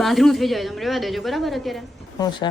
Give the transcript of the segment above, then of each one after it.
Bathroom થઈ જાય તમે રેવા દેજો બરાબર અત્યારે શું છે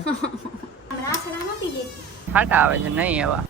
ફાટા આવે છે નહીં એવા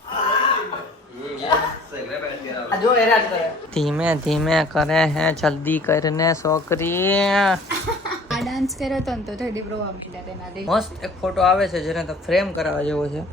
ધીમે ધીમે કરે હે જલ્દી કરીને છોકરી આ ડાન્સ કર્યો તો ને તો થઈ દીપરો આપી તેના દે મસ્ત એક ફોટો આવે છે જેને તો ફ્રેમ કરાવવા જેવો છે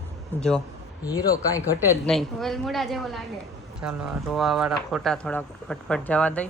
જો હીરો કાંઈ ઘટે જ નહીં વલમુડા જેવો લાગે ચાલો રોવા વાળા ફોટા થોડા ફટફટ જવા દઈ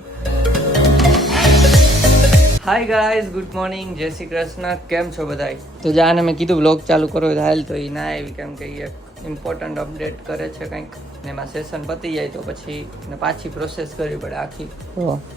હાય ગાઈઝ ગુડ મોર્નિંગ જય શ્રી કૃષ્ણ કેમ છો બધાય તો જાને મેં કીધું બ્લોગ ચાલુ કરો હાલ તો એ ના આવી કેમ કે એ ઇમ્પોર્ટન્ટ અપડેટ કરે છે કંઈક ને એમાં સેશન પતી જાય તો પછી ને પાછી પ્રોસેસ કરવી પડે આખી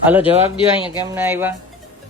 હાલો જવાબ દો અહીંયા કેમ ના આવ્યા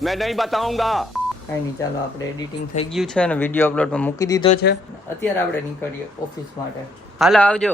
મેં નહીં બતાઉંગા કાંઈ નહીં ચાલો આપણે એડિટિંગ થઈ ગયું છે અને વિડીયો અપલોડમાં મૂકી દીધો છે અત્યારે આપણે નીકળીએ ઓફિસ માટે હાલો આવજો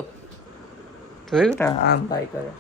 જોયું ને આમ બાય કરે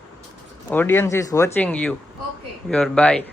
audience is watching you okay your bye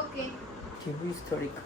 okay જીવીશ થોડીક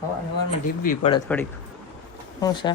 હવાનું ઢીબવી પડે થોડીક શું છે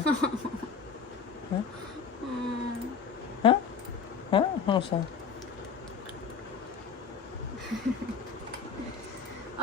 શું છે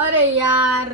અરે યાર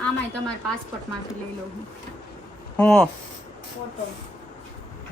આમાંય તમારા પાસપોર્ટ માંથી લઈ લઉં હું ફોટો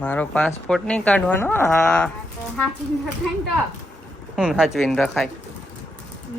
મારો પાસપોર્ટ નહીં કાઢવાનો હા હાથીને રખાય તો હું સાચવીને રખાય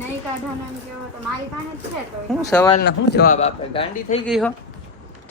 નહીં કાઢવાનો એમ કેવો તો મારી પાસે જ છે તો હું સવાલના હું જવાબ આપે ગાંડી થઈ ગઈ હો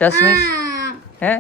ચશ્મી હે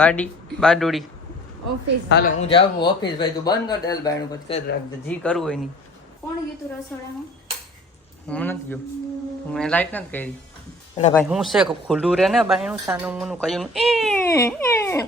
બાડુડી ઓફિસ હાલો હું જાઉં ઓફિસ ભાઈ તું બંધ કર દેલ બાયણું પછી કરી રાખજે જી કરવું હોય નહીં કોણ ગયું તું રસોડામાં હું નથી ગયો મેં લાઈટ નથી કરી એટલે ભાઈ હું છે ખુલ્લું રહે ને બાયણું સાનું મુનું કયું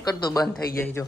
કરતું બંધ થઈ જાય જો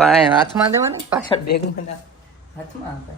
ભાઈ હાથમાં દેવાને પાછળ બેગમાં હાથમાં આપે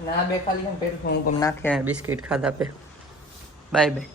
અને આ બે ખાલી પેટ હું પણ નાખે બિસ્કિટ ખાધા પે bye bye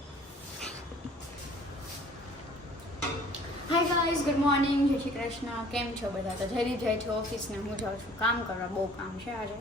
hi guys good morning જય શ્રી કૃષ્ણ કેમ છો બધા તો જયદીપ જાય છે ઓફિસ ને હું જાઉં છું કામ કરવા બહુ કામ છે આજે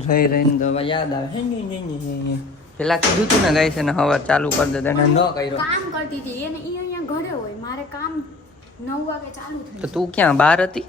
રહી રહીને તો યાદ આવે પેલા કીધું તું ને ગાય છે ને હવે ચાલુ કરી દે એને ન કર્યો કામ કરતી હતી એને ઈ અહીંયા ઘરે હોય મારે કામ 9 વાગે ચાલુ તો થાય તું ક્યાં બહાર હતી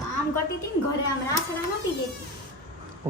કામ કરતી હતી ને ઘરે આમ રાસડા નથી દેતી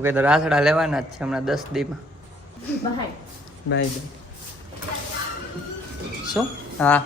ઓકે તો રાસડા લેવાના જ છે હમણાં 10 દીમાં બહાર બાય બાય શું હા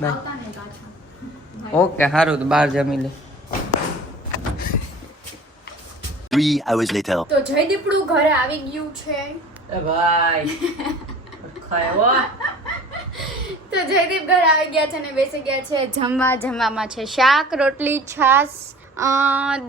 બાય આવતા ને પાછા ઓકે સારું તો બહાર જમી લે 3 hours later. તો જયદીપડું ઘરે આવી ગયું છે એ ભાઈ ખાયો તો જયદીપ ઘરે આવી ગયા છે ને બેસી ગયા છે જમવામાં છે શાક રોટલી છાશ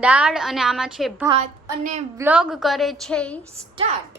દાળ અને આમાં છે ભાત અને વ્લોગ કરે છે સ્ટાર્ટ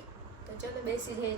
તો ચલો બેસી જઈએ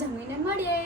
જમીને મળીએ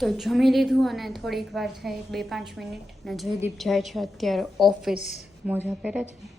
તો જમી લીધું અને થોડીક વાર થઈ 2-5 મિનિટ ને જયદીપ જાય છે અત્યારે ઓફિસ મોજા પહેરે છે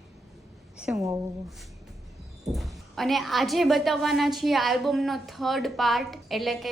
શું અને આજે બતાવવાના છીએ આલ્બમનો 3rd પાર્ટ એટલે કે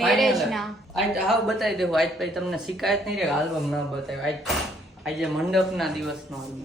મેરેજના આજ હાવ બતાવી દેવું આજ પછી તમને શિકાયત નહીં રહે આલ્બમ ના બતાવ્યો આજે મંડપના દિવસનો આલ્બમ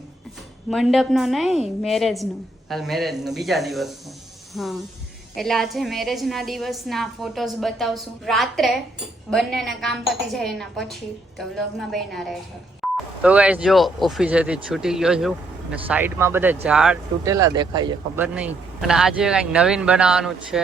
મંડપનો નહીં મેરેજનો હાલ મેરેજનો બીજા દિવસનો હા એટલે આજે મેરેજના દિવસના ફોટોઝ બતાવશું રાત્રે બંનેના કામ પતી જાય એના પછી તો વ્લોગમાં બેના રહેજો તો ગાઈસ જો ઓફિસેથી છૂટી ગયો છું અને સાઈડમાં બધા ઝાડ તૂટેલા દેખાય છે ખબર નહીં અને આજે કંઈક નવીન બનાવવાનું છે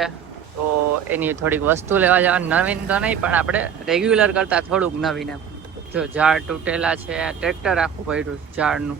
તો એની થોડીક વસ્તુ લેવા જવાનું નવીન તો નહીં પણ આપણે રેગ્યુલર કરતાં થોડુંક નવીન એમ જો ઝાડ તૂટેલા છે ટ્રેક્ટર આખું પડ્યું ઝાડનું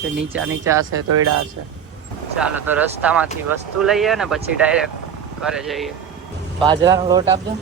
તે નીચા હશે તોડ્યા હશે ચાલો તો રસ્તામાંથી વસ્તુ લઈએ ને પછી ડાયરેક્ટ ઘરે જઈએ બાજરાનો લોટ આપજો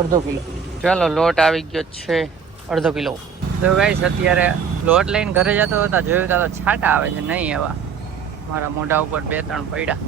અડધો કિલો ચાલો લોટ આવી ગયો છે અડધો કિલો તો ગાઈસ અત્યારે લોટ લઈને ઘરે જતો હતા જોયું તો છાંટા આવે છે નહીં એવા મારા મોઢા ઉપર 2-3 પડ્યા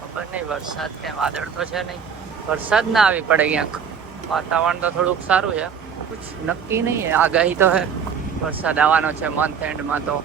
ખબર નહીં વરસાદ કે વાદળ તો છે નહીં વરસાદ ના આવી પડે ક્યાંક વાતાવરણ તો થોડુંક સારું છે કુછ નક્કી નહીં આગાહી તો હે વરસાદ આવવાનો છે મંથ એન્ડમાં તો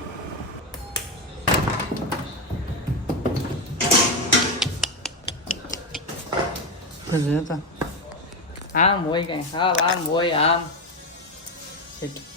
આમ હોય કઈ હા આમ હોય આમ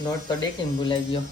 લોટ તો ડેકીને ભૂલાઈ ગયો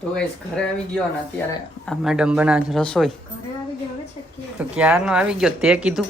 તો ગાઈસ ઘરે આવી ગયો ને અત્યારે આ મેડમ બનાવે છે રસોઈ ઘરે આવી ગયો છે કે તો ક્યારનો આવી ગયો તે કીધું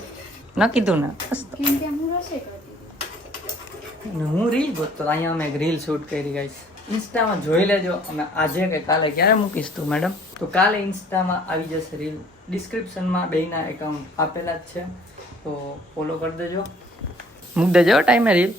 ના કીધું ને કેમ કે હું રસોઈ કરતી અને હું રીલ ગોતતો અહીંયા અમે એક રીલ શૂટ કરી ગાઈસ ઇન્સ્ટામાં જોઈ લેજો. અને આજે કે કાલે ક્યારે મૂકીશ તું મેડમ? તો કાલે ઇન્સ્ટામાં આવી જશે રીલ. ડિસ્ક્રિપ્શનમાં બેયના એકાઉન્ટ આપેલા જ છે, તો ફોલો કરી દેજો. મૂકી દેજો ટાઈમે રીલ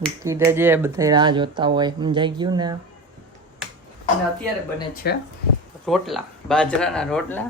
મૂકી દેજે. બધા રાહ જોતા હોય, સમજાઈ ગયું ને? અને અત્યારે બને છે રોટલા, બાજરાના રોટલા.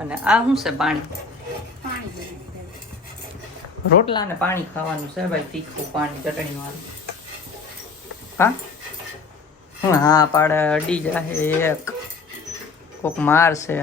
અને આ શું છે? પાણી. રોટલા અને પાણી ખાવાનું છે ભાઈ, તીખું પાણી ચટણી વાળું. હા પાડે અડી જાય એક કોક માર છે.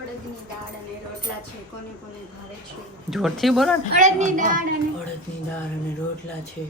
અડદની દાળ અને રોટલા છે, કોને કોને ભાવે છે? જોરથી બોલો ને. અડદની દાળ અને રોટલા છે.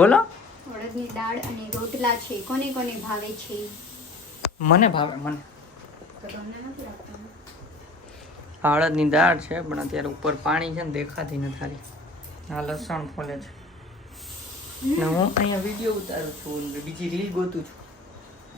બોલો. અડદની દાળ અને રોટલા છે, કોને કોને ભાવે છે? મને ભાવે, મને. તો તમને નથી લાગતું? અડદની દાળ છે, પણ અત્યારે ઉપર પાણી છે ને દેખાતી નથી હારી. આ લસણ ફોલે છે ને હું અહીંયા વિડીયો ઉતારું છું, બીજી રીલ ગોતું છું.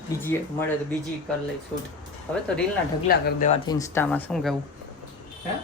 બીજી એક મળે તો બીજી કરી લઈ શૂટ. હવે તો રીલના ઢગલા કરી દેવાથી ઇન્સ્ટામાં. શું કહેવું? હે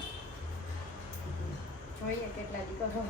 જોઈએ કેટલા દી કરો.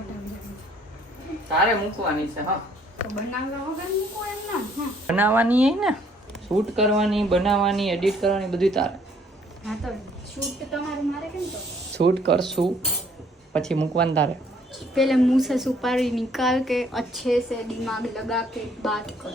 તારે મૂકવાની છે. હા, તો બનાવવા વગર મૂકો એમ ના. બનાવવાની ને, શૂટ કરવાની, બનાવવાની, એડિટ કરવાની, બધું તારે. હા તો શૂટ તમારું મારે કેમ તો? શૂટ કરશું પછી મૂકવાનું તારે. पहले मुंह से सुपारी निकाल के अच्छे से दिमाग लगा के बात कर.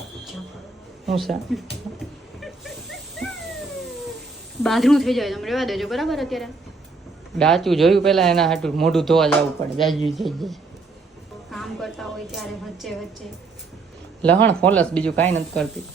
શું છે? બાથરૂમ થઈ જાય, તમે રહેવા દેજો બરાબર. અત્યારે ડાચું જોયું પેલા એના હાટું મોઢું ધોવા જવું પડે. જાજુ થઈ જાય. કામ કરતા હોય ત્યારે વચ્ચે વચ્ચે લહણ ફોલસ, બીજું કાંઈ નથી કરતી.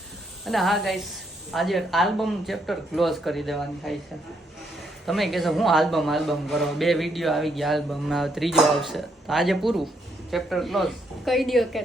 અને હા ગાઈસ, આજે આલ્બમ ચેપ્ટર ક્લોઝ કરી દેવાની થાય છે. તમે કહેશો હું આલ્બમ કરો, 2 વિડીયો આવી ગયા આલ્બમના, ત્રીજો આવશે. તો આજે પૂરું, ચેપ્ટર ક્લોઝ. કહી દો કે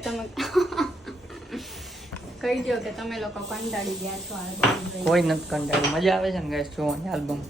તમે લોકો કંટાળી ગયા છો આલ્બમ જોઈને. કોઈ નથી કંટાળ્યું, મજા આવે છે ને ગાઈસ જોવાની આલ્બમ.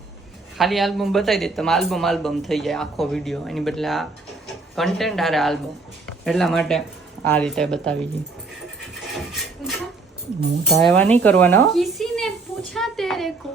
ખાલી આલ્બમ બતાવી દે તમે આલ્બમ થઈ જાય આખો વિડીયો. એની બદલે આ કન્ટેન્ટ હારે આલ્બમ, એટલા માટે આ રીતે બતાવી દઈએ. મોટા એવા નહીં કરવાના હો. किसी ने पूछा तेरे को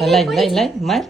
લાઈ માર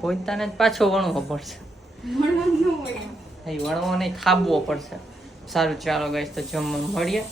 પોતાને જ પાછો વણવો પડશે. વણવો નહીં, ખાબવો પડશે. સારું ચાલો ગાઈસ, તો જમવા મળીએ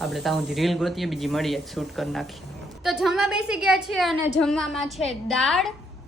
આપણે. ત્યાં સુધી રીલ ગોતીએ, બીજી મળીએ, શૂટ કરી નાખીએ. તો જમવા બેસી ગયા છીએ અને જમવામાં છે દાળ,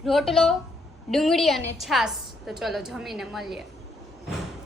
રોટલો, ડુંગળી અને છાશ. તો ચલો જમીને મળીએ.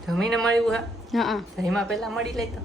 જમીને મળ્યું હે? હા એમાં પેલા મળી લઈ તો.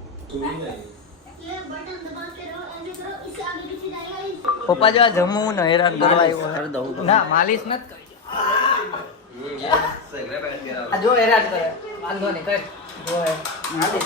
પપ્પા જો જમવું ને હેરાન કરવા આવ્યો. ના માલિશ નથી કરી. આ જો હેરાન કરે, વાંધો નહીં કર. જો હે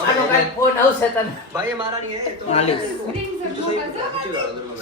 આનો કાઈ ફોન આવશે તને. भाई हमारा नहीं है तो માલિશ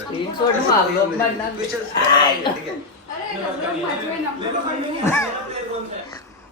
સ્ક્રીનશોટ નું આવ્યો મત ના. ठीक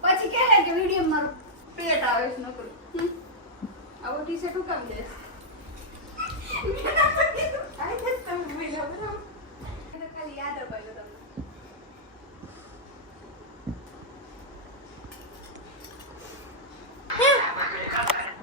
પછી કહે કે વિડિયો મારું પેટ આવે છે નકરું. આવો ટી-શર્ટ હું કામ દેસ? ખાલી યાદ અપાયો તમને.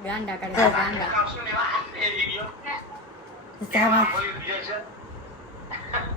ગાંડા કાઢે ગાંડા.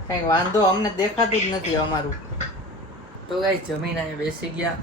કઈ વાંધો અમને દેખાતું જ નથી અમારું. તો ગાઈસ જમીન અહીંયા બેસી ગયા.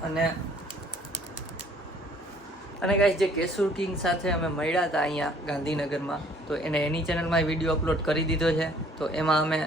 અને ગાઈસ જે કેસુર કિંગ સાથે અમે મળ્યા હતા અહીંયા ગાંધીનગરમાં, તો એની ચેનલમાં વિડીયો અપલોડ કરી દીધો છે. તો એમાં અમે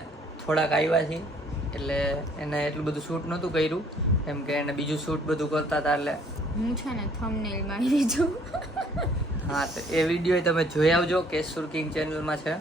થોડાક આવ્યા છીએ, એટલે એને એટલું બધું શૂટ નહોતું કર્યું, કેમ કે એને બીજું શૂટ બધું કરતા હતા. એટલે હું છે ને થંબનેલ મારી દીધું. હા, તો એ વિડીયો તમે જોઈ આવજો, કેસુર કિંગ ચેનલમાં છે.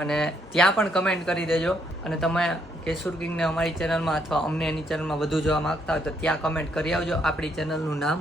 અને ત્યાં પણ કમેન્ટ કરી દેજો. અને તમે કેસુર કિંગને અમારી ચેનલમાં અથવા અમને એની ચેનલમાં વધુ જોવા માંગતા હોય તો ત્યાં કમેન્ટ કરી આવજો આપણી ચેનલનું નામ.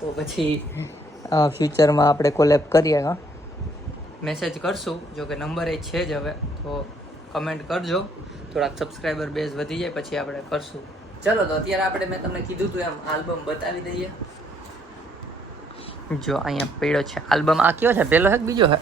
તો પછી ફ્યુચરમાં આપણે કોલેબ કરીએ. હા, મેસેજ કરશું, જો કે નંબર એ છે જ હવે. તો કમેન્ટ કરજો, થોડાક સબસ્ક્રાઈબર બેઝ વધી જાય પછી આપણે કરશું. ચલો, તો અત્યારે આપણે મેં તમને કીધું હતું એમ આલ્બમ બતાવી દઈએ. જો અહીંયા પડ્યો છે આલ્બમ. આ કયો છે, પહેલો છે કે બીજો છે?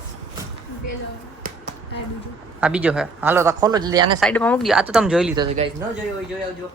આ બીજો છે. હાલો તો ખોલો જલ્દી, આને સાઈડમાં મૂકી દો. આ તો તમે જોઈ લીધો છે ગાઈસ, ન જોયો હોય જોઈ આવજો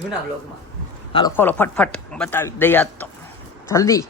જૂના બ્લોગમાં. હાલો ખોલો, ફટફટ બતાવી દઈએ. આ તો જલ્દી,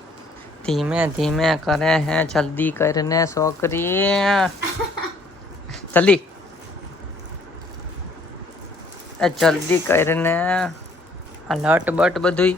ધીમે ધીમે કરે હે, જલ્દી કરીને છોકરી, જલ્દી જલ્દી કરીને. આ લટ બટ બધું,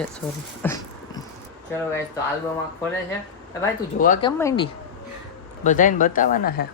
એ સોરી ચલો ગાઈસ તો આલ્બમ આ ખોલે છે. ભાઈ તું જોવા કેમ માંડી? બધાને બતાવવાના હે.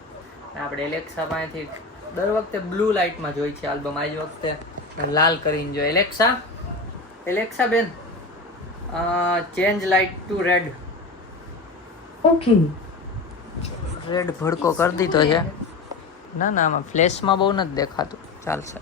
આપણે એલેક્સા પાસેથી દર વખતે બ્લુ લાઇટમાં જોઈ છે આલ્બમ. આજ વખતે લાલ કરીને જો. એલેક્સા બેન change light to red. Okay. Red ભડકો કરી દીધો છે. ના આમાં ફ્લેશમાં બહુ નથી દેખાતું. ચાલશે.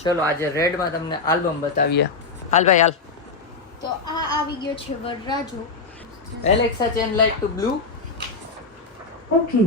ચલો આજે રેડમાં તમને આલ્બમ બતાવીએ. હાલ ભાઈ હાલ. તો આ આવી ગયો છે વરરાજો. Alexa change light to blue. Okay.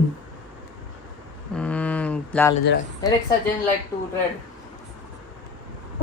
લાલ જરા. Alexa change light to red.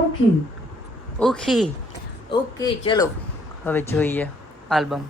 Okay. Okay ચલો હવે જોઈએ આલ્બમ.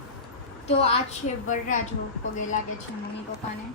તો આ છે વરરાજો. પગે લાગે છે મમ્મી પપ્પાને.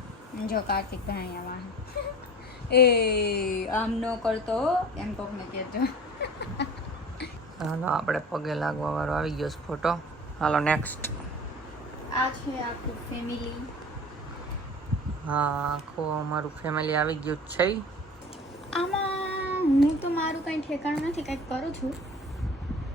જો કાર્તિક ભાઈ આવા એ આમ ન કરતો એમ કોકને કહેજો. હાલો આપણે પગે લાગવા વાળો આવી ગયો છે ફોટો. હાલો નેક્સ્ટ. આ છે આખું ફેમિલી. હા આખું અમારું ફેમિલી આવી ગયું છે. આમાં હું તો મારું કંઈ ઠેકાણું નથી, કંઈક કરું છું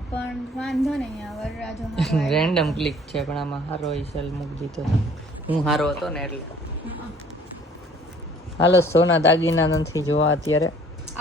પણ વાંધો નહીં. આ વરરાજો રેન્ડમ ક્લિક છે પણ આમાં હારો ઈસલ મૂકી દીધો. હું હારો હતો ને એટલે. હાલો સોના દાગીના નથી જોવા અત્યારે.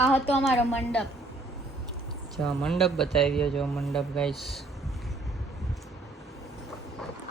આ હતો અમારો મંડપ. જો મંડપ બતાવી દો. જો મંડપ ગાઈસ.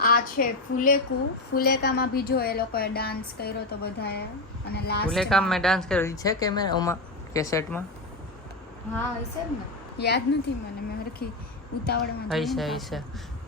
આ છે ફુલેકુ. ફુલેકામાં બી જો એ લોકોએ ડાન્સ કર્યો તો બધાએ. અને લાસ્ટ ફુલેકામ મેં ડાન્સ કર્યો છે કે મેં ઓમાં કેસેટમાં હા હશે જ ને, યાદ નથી મને. મેં હરખી ઉતાવળમાં હશે.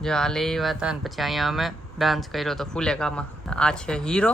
જો આ લઈ હતા ને પછી અહીંયા અમે ડાન્સ કર્યો તો ફુલેકામાં. આ છે હીરો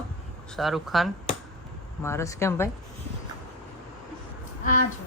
શાહરુખ ખાન. મારસ કેમ ભાઈ? આ જો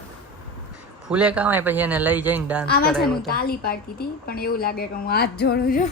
ફુલેકામાં પછી એને લઈ જઈને ડાન્સ આમાં છે કરાવ્યો હું હતો. તાલી પાડતી હતી પણ એવું લાગે કે હું હાથ જોડું છું.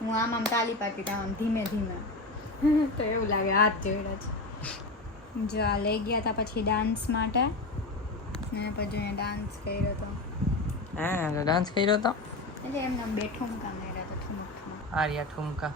હું આમ તાલી પાડતી હતી આમ ધીમે ધીમે તો એવું લાગે હાથ જોડ્યા છે. જો આ લઈ ગયા હતા પછી ડાન્સ માટે અને પછી અહીંયા ડાન્સ કર્યો હતો. હા ડાન્સ કર્યો તો. એટલે એમને બે ઠુમકા માર્યા હતા. ઠુમક આર્યા ઠુમકા.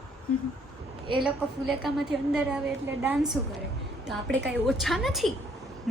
એ લોકો ફુલેકામાંથી અંદર આવે એટલે ડાન્સો કરે તો આપણે કાંઈ ઓછા નથી.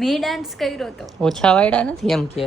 મેં ડાન્સ કર્યો તો. ઓછા વાયડા નથી એમ કે.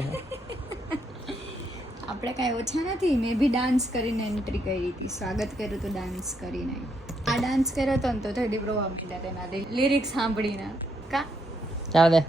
આપણે કાંઈ ઓછા નથી. મેં બી ડાન્સ કરીને એન્ટ્રી કરી હતી. સ્વાગત કર્યું હતું ડાન્સ કરીને. આ ડાન્સ કર્યો હતો ને તો થોડી પ્રોવા માંડ્યા તેનાથી લિરિક્સ સાંભળીને. કા ચાલ દે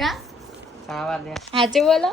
કા ખાવા દે. સાચું બોલો,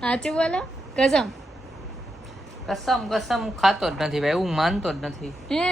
સાચું બોલો. કસમ કસમ હું ખાતો જ નથી ભાઈ. હું માનતો જ નથી. હે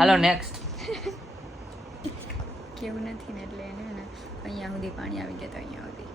હાલો નેક્સ્ટ. કેવું નથી ને એટલે એને ને અહીંયા સુધી પાણી આવી ગયા તો અહીંયા સુધી.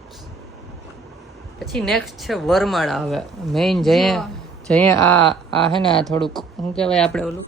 પછી નેક્સ્ટ છે વરમાળા. હવે મેઇન જઈએ આ હે ને આ થોડુંક શું કહેવાય આપણે ઓલું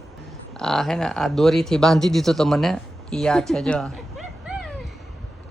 આ હે ને આ દોરીથી બાંધી દીધો તો મને ઈ આ છે.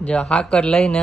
જો હાકર લઈને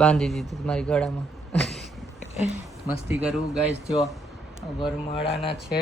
બાંધી દીધું મારી ગળામાં. મસ્તી કરું ગાઈસ. જો વરમાળાના છે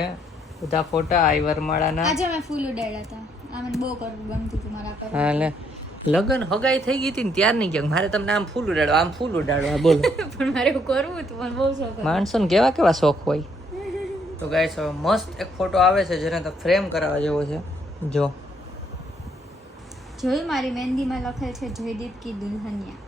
બધા ફોટા. આ વરમાળાના. આજે મેં ફૂલ ઉડાડ્યા હતા. આ મને બહુ કરવું ગમતું હતું મારા પર. હા એટલે લગન હગાઈ થઈ ગઈ હતી ને ત્યાર નહીં ક્યાંક મારે તમને આમ ફૂલ ઉડાડવા આમ ફૂલ ઉડાડવા બોલો. પણ મારે એવું કરવું હતું મને બહુ શોખ હતો. માણસોને કેવા શોખ હોય. તો ગાઈસ હવે મસ્ત એક ફોટો આવે છે જેને તો ફ્રેમ કરાવવા જેવો છે. જો જોયું મારી મહેંદીમાં લખેલ છે જયદીપ કી દુલ્હનિયા.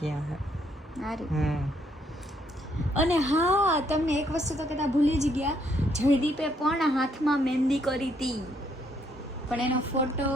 ક્યાં હે? સારું. અને હા તમને એક વસ્તુ તો કહેતા ભૂલી જ ગયા. જયદીપે પણ હાથમાં મહેંદી કરી હતી પણ એનો ફોટો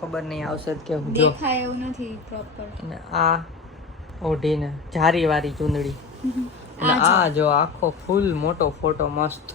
ખબર નહીં આવશે કે જો દેખાય એવું નથી પ્રોપર. અને આ ઓઢીને જારી વાળી ચૂંદડી. અને આ જો આખો ફૂલ મોટો ફોટો મસ્ત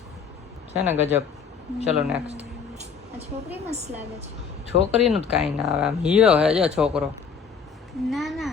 છે ને ગજબ. ચલો નેક્સ્ટ. આ છોકરી મસ્ત લાગે છે. છોકરીનું જ કાંઈ ના આવે. આમ હીરો હે જો છોકરો. ના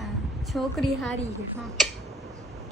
છોકરી હારી છે. હા આ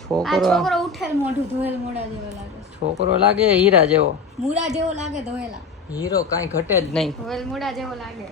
છોકરો છોકરો ઉઠેલ મોઢું ધોયેલ મોઢા જેવો લાગે છે. છોકરો લાગે હીરા જેવો. મૂળા જેવો લાગે ધોયેલા. હીરો કાંઈ ઘટે જ નહીં. ધોયેલ મૂળા જેવો લાગે.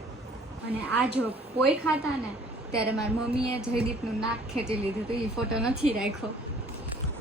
અને આ જો કોઈ ખાતા ને ત્યારે મારી મમ્મીએ જયદીપનું નાક ખેંચી લીધું તો એ ફોટો નથી રાખ્યો.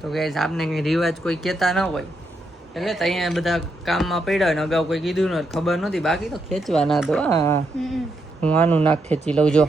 તો ગાઈસ આપને કંઈ રિવાજ કોઈ કહેતા ન હોય એટલે તો અહીંયા બધા કામમાં પડ્યા હોય ને અગાઉ કોઈ કીધું ન હોય ખબર નહોતી. બાકી તો ખેંચવા ના દો. હા હું આનું નાક ખેંચી લઉં. જો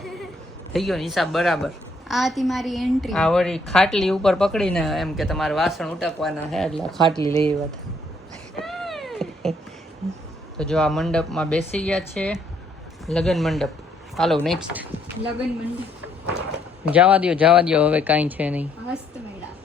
થઈ ગયો ને હિસાબ બરાબર. આ હતી મારી એન્ટ્રી. આ વળી ખાટલી ઉપર પકડીને એમ કે તમારે વાસણ ઉટકવાના છે એટલે ખાટલી લઈ આવ્યા. તો જો આ મંડપમાં બેસી ગયા છે. લગ્ન મંડપ. હાલો નેક્સ્ટ. લગ્ન મંડપ જવા દો હવે કાંઈ છે નહીં. હસ્ત મેળા.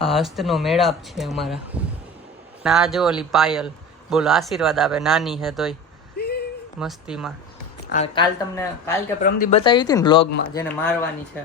આ હસ્તનો મેળાપ છે અમારા. ના જો ઓલી પાયલ બોલો આશીર્વાદ આપે, નાની હે તોય મસ્તીમાં. આ કાલ કે પ્રમદી બતાવી હતી ને વ્લોગમાં, જેને મારવાની છે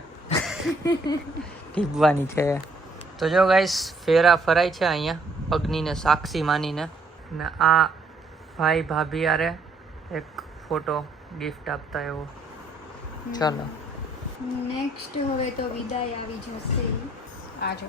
ટીપવાની છે. તો જો ગાઈસ ફેરા ફરાય છે અહીંયા અગ્નિને સાક્ષી માનીને. ને આ ભાઈ ભાભી આરે એક ફોટો ગિફ્ટ આપતા એવો. ચાલો નેક્સ્ટ હવે તો વિદાય આવી જશે. આજો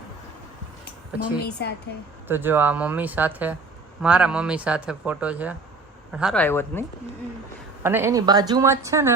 મમ્મી પછી સાથે. તો જો આ મમ્મી સાથે, મારા મમ્મી સાથે ફોટો છે. સારો આવ્યો જ નહીં. અને એની બાજુમાં જ છે ને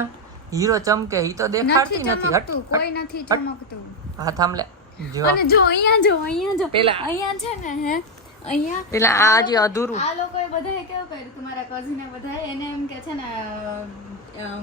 હીરો ચમકે, ઈ તો દેખાડતી નથી. ચમકતું, કોઈ નથી ચમકતું. હાથ આમ લે જો. અને જો અહીંયા જો પેલા અહીંયા છે ને હે અહીંયા પેલા આ જે અધૂરું આ લોકોએ બધાએ કેવું કર્યું, તમારા કઝિને બધાએ એને એમ કે છે ને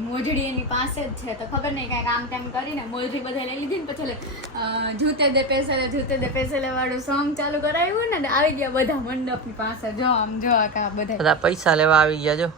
મોજડી એની પાસે જ છે, તો ખબર નહીં કાંઈક આમ તેમ કરીને મોજડી બધાએ લઈ લીધી ને પછી જૂતે દે પૈસે લે વાળું સોંગ ચાલુ કરાવ્યું ને આવી ગયા બધા મંડપની પાસે. જો આમ જો આ બધા પૈસા લેવા આવી ગયા જો.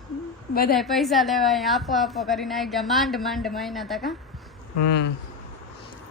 બધા પૈસા લેવા આપો કરીને આવી ગયા. માંડ મહિના તક.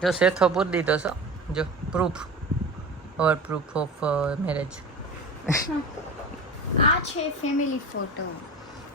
જો સેથો પૂરી દીધો છો જો. Proof of marriage. આ છે ફેમિલી ફોટો.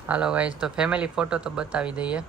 હાલો ગાઈસ, તો ફેમિલી ફોટો તો બતાવી દઈએ.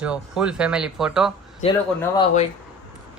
જો ફૂલ ફેમિલી ફોટો. જે લોકો નવા હોય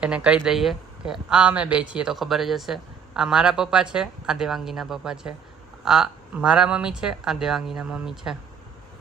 એને કહી દઈએ કે આ અમે બે છીએ તો ખબર જ હશે. આ મારા પપ્પા છે, આ દેવાંગીના પપ્પા છે. આ મારા મમ્મી છે, આ દેવાંગીના મમ્મી છે.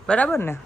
બરાબર ને?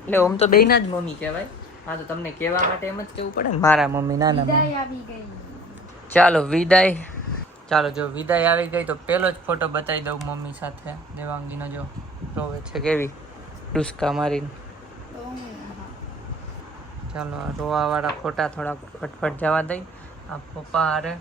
એટલે ઓમ તો બેયના જ મમ્મી કહેવાય. હા તો તમને કહેવા માટે એમ જ કહેવું પડે ને, મારા મમ્મી નાના મમ્મી. વિદાય આવી ગઈ. ચાલો વિદાય. ચાલો જો વિદાય આવી ગઈ તો પેલો જ ફોટો બતાવી દઉં મમ્મી સાથે દેવાંગીનો. જો રોવે છે કેવી ડુસકા મારીને. ચાલો રોવાવાળા ફોટા થોડા ફટફટ જવા દઈ. આ પપ્પા હારે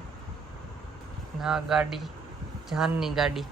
ના ગાડી, જાનની ગાડી.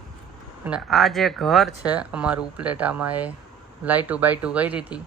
અને આ જે ઘર છે અમારું ઉપલેટામાં, એ લાઈટું બાઈટું કરી હતી.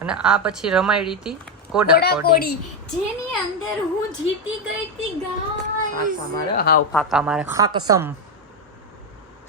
અને આ પછી રમાડી હતી કોડાકોડી, જેની અંદર હું જીતી ગઈ હતી ગાઈસ. ફાકા મારે, હાવ ફાકા મારે, ખા કસમ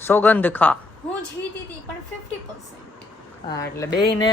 સોગંધ ખા. હું જીતી હતી પણ 50%. હા એટલે બેયને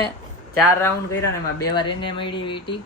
4 રાઉન્ડ કર્યા ને એમાં 2 વાર એને મળી હતી,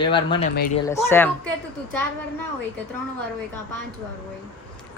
2 વાર મને મળી. એટલે સેમ. કોણ કહેતું તું 4 વાર ના હોય કે 3 વાર હોય કે 5 વાર હોય?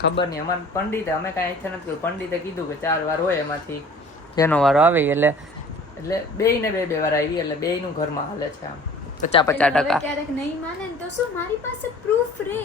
ખબર નહીં. અમારે પંડિતે, અમે કાંઈ ઈચ્છા નથી કર્યું, પંડિતે કીધું કે 4 વાર હોય, એમાંથી જેનો વારો આવે એટલે બેયને 2 વાર આવી. એટલે બેયનું ઘરમાં હાલે છે આમ 50-50%. ક્યારેક નહીં માને ને તો શું, મારી પાસે પ્રૂફ રે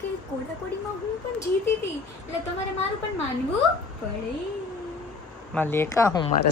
કે કોડાકોડીમાં હું પણ જીતી હતી, એટલે તમારે મારું પણ માનવું પડે. માં લેકા હું મારે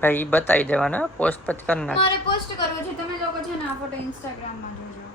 ભાઈ બતાવી દેવાનો, પોસ્ટ પછી કરી નાખ. મારે પોસ્ટ કરવો છે, તમે લોકો છે ને આ ફોટો ઇન્સ્ટાગ્રામમાં જોજો.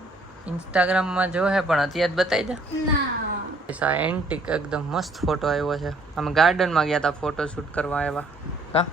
ઇન્સ્ટાગ્રામમાં જો હે પણ અત્યારે જ બતાવી દે. ના આ એન્ટિક એકદમ મસ્ત ફોટો આવ્યો છે. અમે ગાર્ડનમાં ગયા હતા ફોટો શૂટ કરવા આવ્યા. હા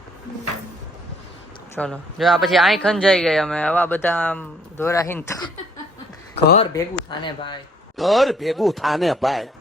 ચલો જો આ પછી આંખ ખંજાઈ ગઈ. અમે આવા બધા આમ દોરાહીન તો ઘર ભેગું થાને ભાઈ.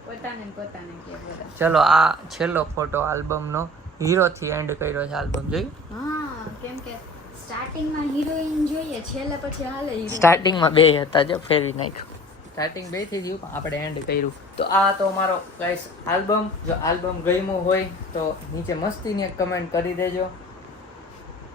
પોતાને કે બધા. ચલો આ છેલ્લો ફોટો આલ્બમનો. હીરો થી એન્ડ કર્યો છે આલ્બમ. જોયું? હા કેમ કે સ્ટાર્ટિંગમાં હિરોઈન જોઈએ, છેલ્લે પછી હાલે હીરો. સ્ટાર્ટિંગમાં 2 હતા જો, ફેરવી નાખ્યું. સ્ટાર્ટિંગ 2 થી થયું પણ આપણે એન્ડ કર્યું. તો આ તો અમારો ગાઈસ આલ્બમ. જો આલ્બમ ગમ્યું હોય તો નીચે મસ્તીની એક કમેન્ટ કરી દેજો.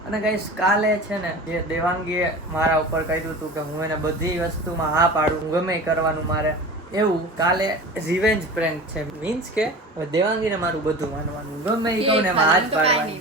અને ગાઈસ કાલે છે ને જે દેવાંગીએ મારા ઉપર કહ્યું હતું કે હું એને બધી વસ્તુમાં હા પાડું, હું ગમે કરવાનું મારે, એવું કાલે રિવેન્જ પ્રેન્ક છે. મીન્સ કે હવે દેવાંગીને મારું બધું માનવાનું, ગમે એ કહું ને એમાં હાથ પાડવાનું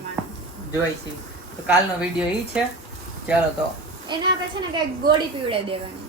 જોઈશી. તો કાલનો વિડીયો ઈ છે. ચાલો તો એને આપણે છે ને કઈક ગોળી પીવડે દેવાની.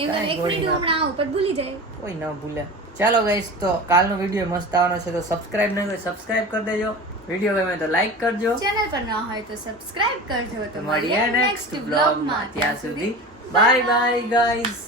એમ કાંઈ 1 ગોળી મિનિટ ના. હમણાં ઉપર ભૂલી જાય. કોઈ ન ભૂલે. ચાલો ગાઈસ તો કાલનો વિડીયો મસ્ત આવવાનો છે, તો સબસ્ક્રાઇબ ન હોય સબસ્ક્રાઇબ કરી દેજો. વિડીયો ગમે તો લાઈક કરજો. ચેનલ પર ન હોય તો સબસ્ક્રાઇબ કરજો. તો મળીએ નેક્સ્ટ બ્લોગમાં. ત્યાં સુધી બાય બાય ગાઈસ.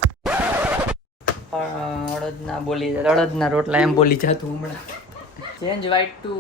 અડદના બોલી અડદના રોટલા એમ બોલી જાતું હમણાં. Change white to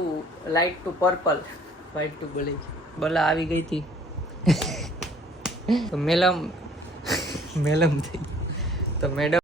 light to purple. White to બોલી બલા આવી ગઈ હતી તો મેલમ થઈ તો મેડમ